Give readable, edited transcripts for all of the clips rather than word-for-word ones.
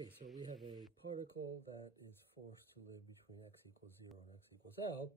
Okay, so we have a particle that is forced to live between x equals 0 and x equals L,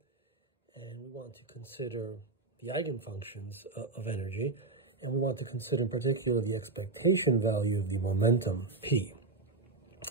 and we want to consider the eigenfunctions of energy, and we want to consider in particular the expectation value of the momentum p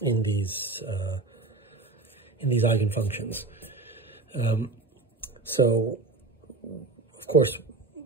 in these eigenfunctions. So, of course,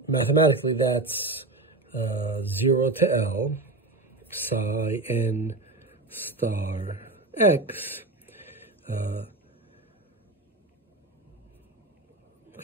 mathematically that's 0 to L psi n star x. Okay,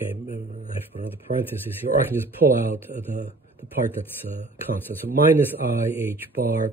I have to put another parenthesis here, or I can just pull out the part that's constant. So minus I h bar,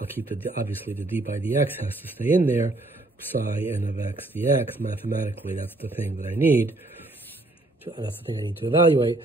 I'll keep obviously the d by dx has to stay in there, psi n of x dx. Mathematically, that's the thing that I need. That's the thing I need to evaluate.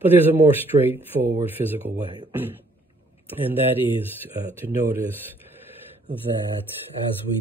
But there's a more straightforward physical way, and that is to notice that as we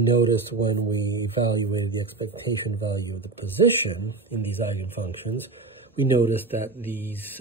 noticed when we evaluated the expectation value of the position in these eigenfunctions, we noticed that these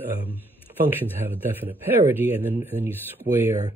functions have a definite parity, and then you square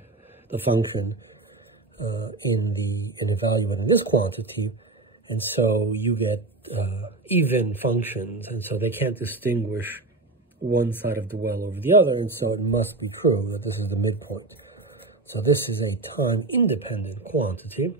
the function in evaluating this quantity, and so you get even functions, and so they can't distinguish one side of the well over the other, and so it must be true that this is the midpoint. So this is a time-independent quantity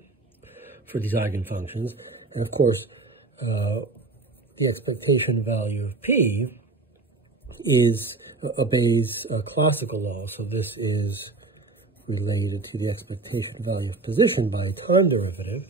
for these eigenfunctions. And of course, the expectation value of p obeys classical law. So this is related to the expectation value of position by a time derivative.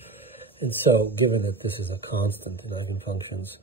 And so given that this is a constant in eigenfunctions,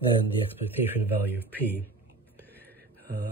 then the expectation value of p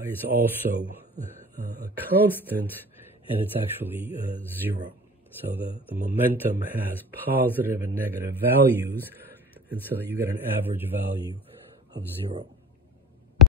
is also a constant, and it's actually 0. So the momentum has positive and negative values, and so that you get an average value of 0.